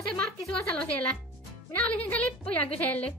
onko se Martti Suosalo siellä? Minä olisin se lippuja kysellyt.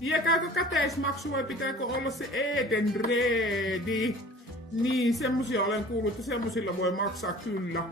Ja käykö käteismaksu vai pitääkö olla se Edenredi? Niin, semmosia olen kuullut, että semmosilla voi maksaa kyllä.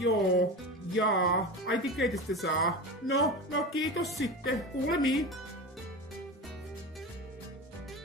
Joo, jaa, ai tikeitistä saa. No, kiitos sitten, kuulemiin.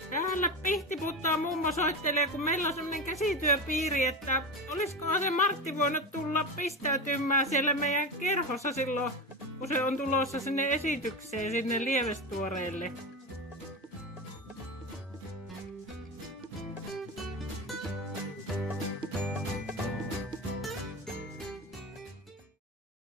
Täällä Pihtiputtaa mummo soittelee, kun meillä on semmonen käsityöpiiri, että olisiko se Martti voinut tulla pistäytymään siellä meidän kerhossa silloin, kun se on tulossa sinne esitykseen, sinne Lievestuoreille.